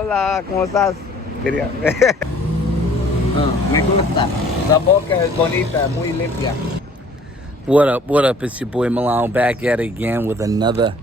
Hola, ¿cómo estás? Quería. Me gusta. La boca es bonita, muy limpia. What up? What up? It's your boy Malone back at it again with another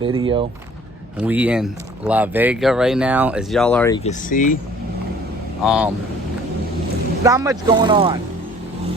video. We in La Vega right now, as y'all already can see. There's not much going on.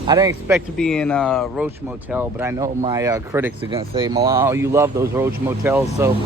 I didn't expect to be in a Roach Motel, but I know my critics are gonna say, Malone, you love those Roach Motels, so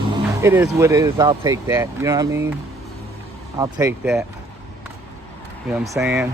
it is what it is. I'll take that. You know what I mean? I'll take that. You know what I'm saying?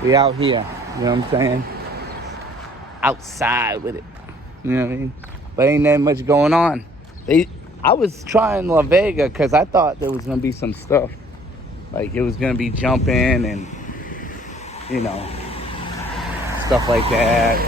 We out here. You know what I'm saying? Outside with it. You know what I mean? But ain't that much going on. I was trying La Vega because I thought there was gonna be some stuff. Like it was gonna be jumping and you know stuff like that.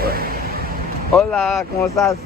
Hola, ¿cómo estás?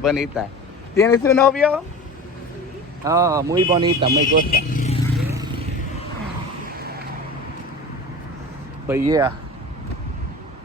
Bonita. ¿Tienes un novio? Oh, muy bonita, muy gusta. But yeah,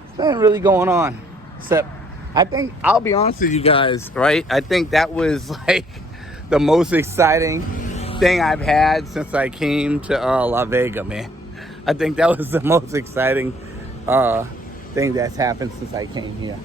there's nothing really going on. Except, I think, I'll be honest with you guys, right? I think that was like the most exciting thing I've had since I came to La Vega, man. I think that was the most exciting thing that's happened since I came here.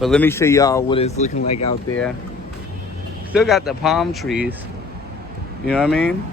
But let me show y'all what it's looking like out there. Still got the palm trees. You know what I mean?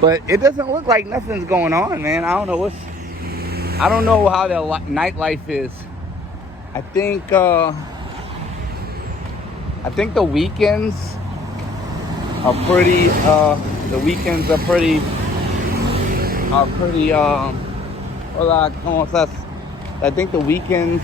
But it doesn't look like nothing's going on, man. I don't know how the nightlife is. I think the weekends are pretty. Hola, ¿cómo estás? I think the weekends,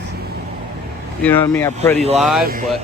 you know what I mean, are pretty live, but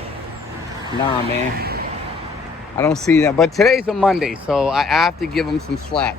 nah, man. I don't see that. But today's a Monday, so I have to give them some slack.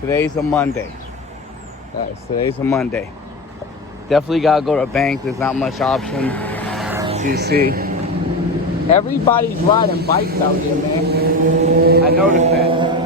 Today's a Monday. Guys, today's a Monday. Definitely gotta go to a bank. There's not much option. You see, everybody's riding bikes out here, man. I noticed that.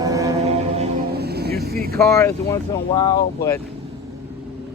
You see cars once in a while, but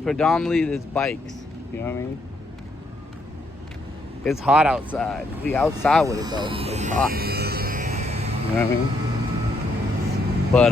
predominantly there's bikes. You know what I mean? It's hot outside. We outside with it though. It's hot. You know what I mean? But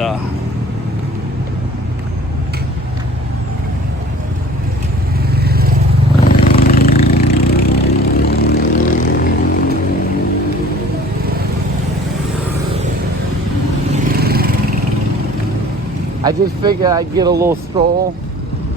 I just figured I'd get a little stroll,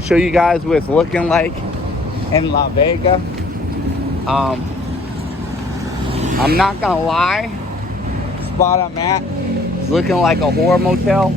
show you guys what it's looking like in La Vega. I'm not gonna lie, spot I'm at, it's looking like a horror motel.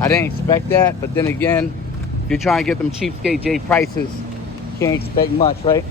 I didn't expect that, but then again, if you're trying to get them cheapskate J prices, can't expect much, right?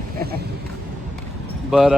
But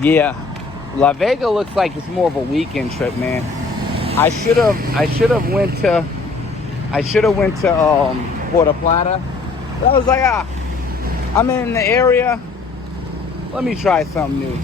yeah, La Vega looks like it's more of a weekend trip, man. I should have went to Puerto Plata. But I was like, I'm in the area. Let me try something new.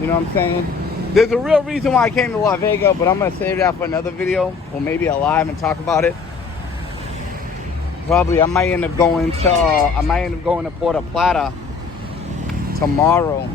You know what I'm saying? There's a real reason why I came to La Vega, but I'm gonna save that for another video, or maybe a live and talk about it. Probably I might end up going to Puerto Plata tomorrow. I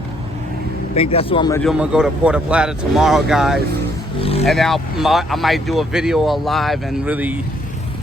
think that's what I'm gonna do. I'm gonna go to Puerto Plata tomorrow, guys, and then I might do a video or live and really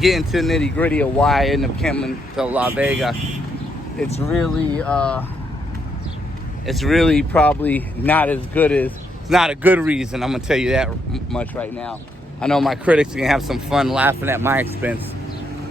get into the nitty gritty of why I ended up coming to La Vega. It's really probably not as good as, it's not a good reason, I'm gonna tell you that much right now. I know my critics are gonna have some fun laughing at my expense,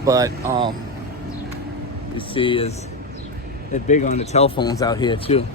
but you see, they're big on the telephones out here too.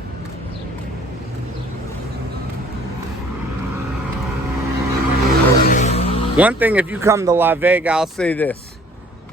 One thing, if you come to La Vega, I'll say this: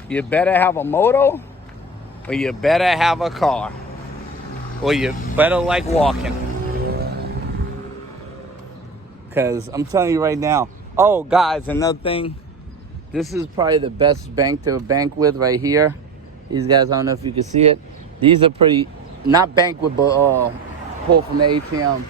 you better have a moto, or you better have a car, or you better like walking. Because I'm telling you right now. Oh, guys, another thing. This is probably the best bank to bank with right here. These guys, I don't know if you can see it. These are pretty, not bank with, but pull from the ATM.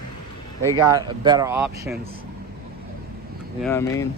They got better options. You know what I mean?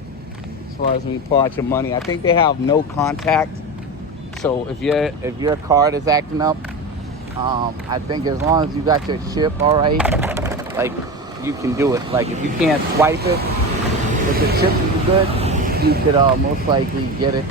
As far as when you pull out your money, I think they have no contact. So if your card is acting up, I think as long as you got your chip all right, like you can do it. Like if you can't swipe it, if the chip is good, you could most likely get it.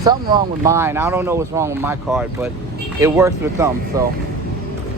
Something wrong with mine. I don't know what's wrong with my card, but it works with them. So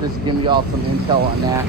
just give me all some intel on that.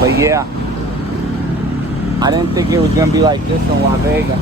But yeah, I didn't think it was gonna be like this in La Vega.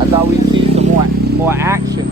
I thought we'd see some more action.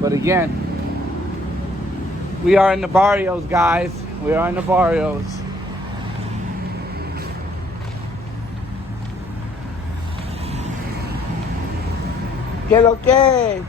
But again, we are in the barrios, guys. We are in the barrios. ¿Qué lo que?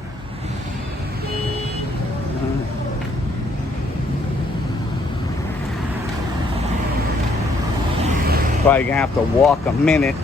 Probably gonna have to walk a minute.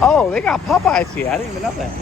Oh, they got Popeyes here. I didn't even know that.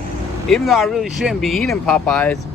Even though I really shouldn't be eating Popeyes,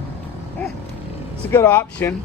it's a good option.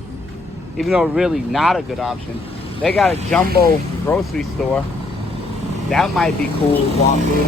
Even though really not a good option. They got a jumbo grocery store. That might be cool to walk through. You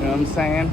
know what I'm saying?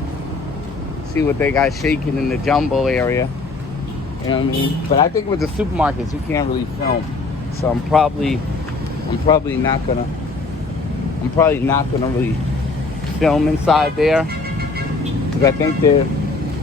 See what they got shaking in the jumbo area. You know what I mean? But I think with the supermarkets, you can't really film. So I'm probably not gonna really film inside there. Because I think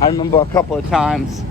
I remember a couple of times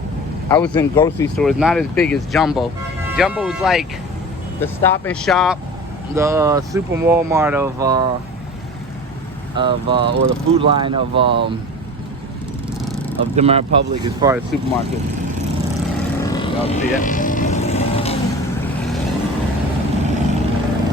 I was in grocery stores, not as big as Jumbo. Jumbo is like the Stop and Shop, the Super Walmart or the food line of Dominican Republic as far as supermarkets. Y'all see it?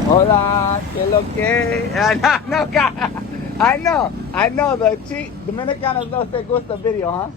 Hola, que lo que? I know. The Dominicanos no se gusta video, huh?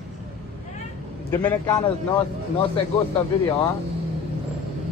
Dominicanos no se gusta video, huh?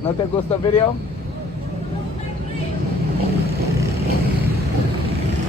No te gusta video?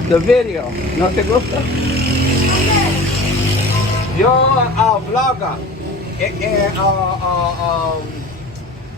The video, no te gusta? Yo, vlogger.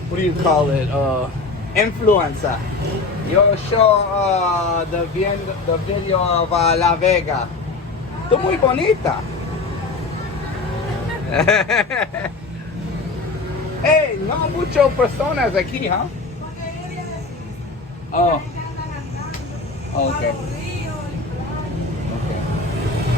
What do you call it? Influencer. Yo show the video of La Vega. Tú muy bonita. Hey, no muchas personas aquí, ¿huh? Oh. Okay.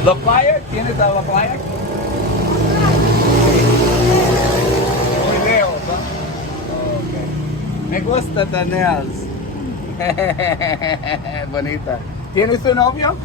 ¿La playa? ¿Tienes a la playa? Muy lejos, ¿no? Okay. Me gusta tenerlos. Bonita. ¿Tienes un novio?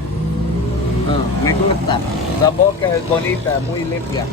No, me gusta. La boca es bonita, muy limpia.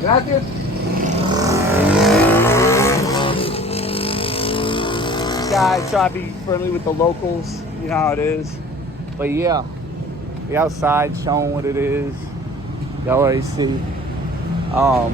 Gracias. Guys, try to be friendly with the locals. You know how it is. But yeah, we outside showing what it is. Y'all already see. I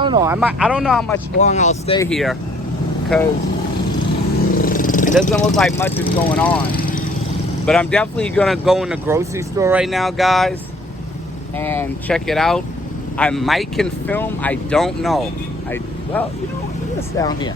don't know. I don't know how much long I'll stay here because it doesn't look like much is going on. But I'm definitely gonna go in the grocery store right now, guys, and check it out. I might can film. I don't know. Well, you know what? Look at this down here.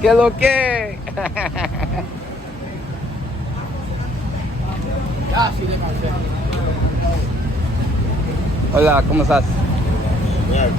¿Qué lo que? Hola, ¿cómo estás? Bien.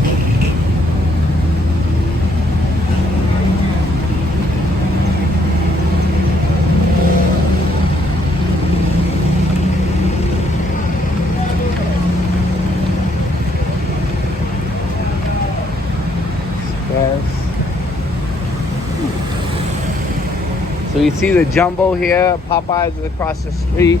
So you see the jumbo here, Popeyes is across the street.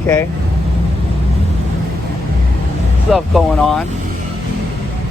Okay. Stuff going on. You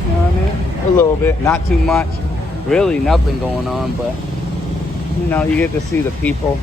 know what I mean? A little bit, not too much. Really nothing going on, but you know, you get to see the people.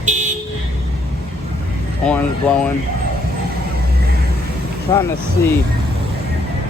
Horns blowing. Trying to see.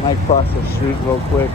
Might cross the street real quick.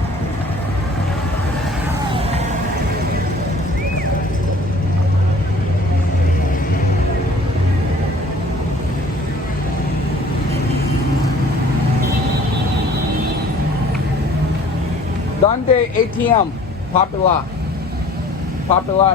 Donde ATM? Popular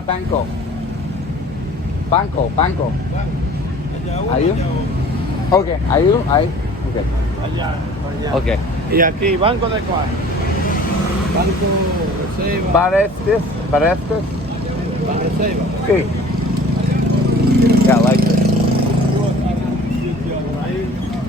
Banco. Banco. Allá uno, Are you? allá otro. Okay, are you? Okay. Allá, allá. Okay. Y aquí, ¿banco de cuál? Banco Reserva. Barestes? Reserva. Sí. Yeah, I like this.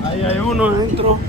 Ahí hay uno dentro.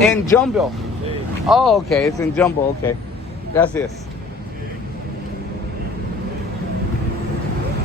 In Jumbo. Sí. Oh, okay. It's in Jumbo. Okay. Gracias.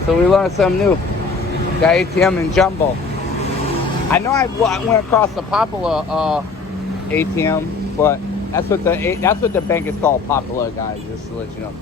So we learned something new. Got ATM in Jumbo. I know I went across the Popular ATM, but that's what the bank is called, Popular, guys. Just to let you know.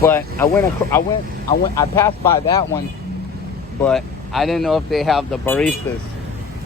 But I passed by that one, but I didn't know if they have the baristas.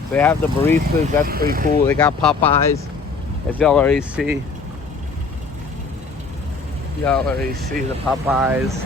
They have the baristas. That's pretty cool. They got Popeyes, as y'all already see. Y'all already see the Popeyes,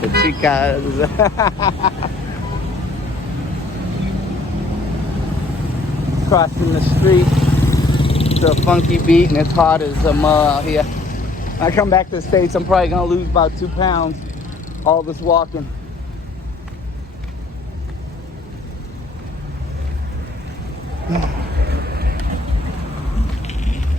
the chicas. Crossing the street to a funky beat, and it's hot as a mud out here. When I come back to the States, I'm probably gonna lose about 2 pounds all this walking.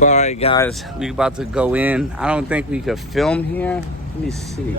All right, guys, we about to go in. I don't think we could film here. Let me see.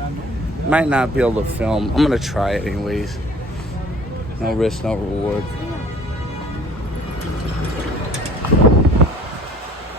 Might not be able to film. I'm gonna try it anyways. No risk, no reward.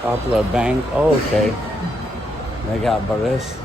Popular Bank. Oh, okay. They got Baris.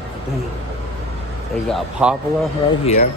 They got Popular right here.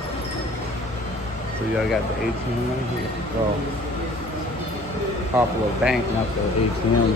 So y'all got the ATM right here. So Popular Bank, not the ATM.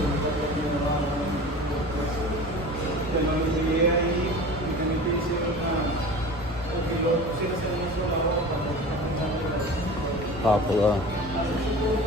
Popular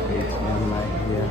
ATM right here.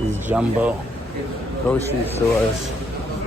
These jumbo grocery stores.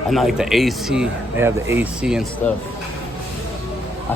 I know, like the AC. They have the AC and stuff. I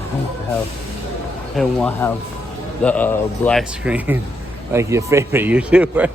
don't want to have the black screen like your favorite YouTuber.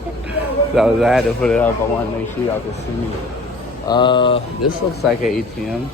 So I had to put it up. I want to make sure y'all can see me. This looks like an ATM.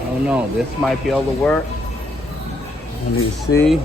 I don't know. This might be able to work. Let me see.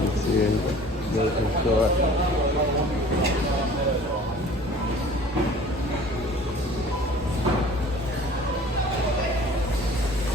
Let's see. Grocery store.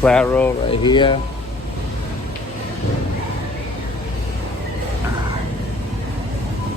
Claro right here.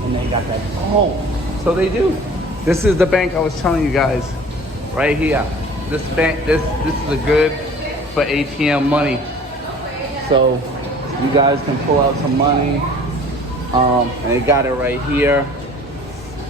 And they got that. Oh, so they do. This is the bank I was telling you guys. Right here. This bank, this is a good for ATM money. So you guys can pull out some money. And they got it right here.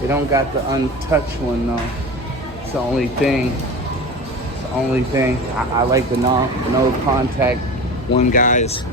They don't got the untouched one though. It's the only thing. I like the no contact one, guys.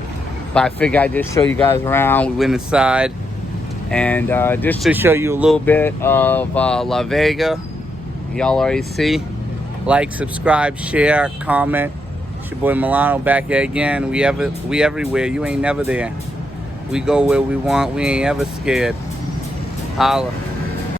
But I figured I'd just show you guys around. We went inside, and just to show you a little bit of La Vega. Y'all already see. Like, subscribe, share, comment. It's your boy Milano back here again. We everywhere. You ain't never there. We go where we want. We ain't ever scared. Holla.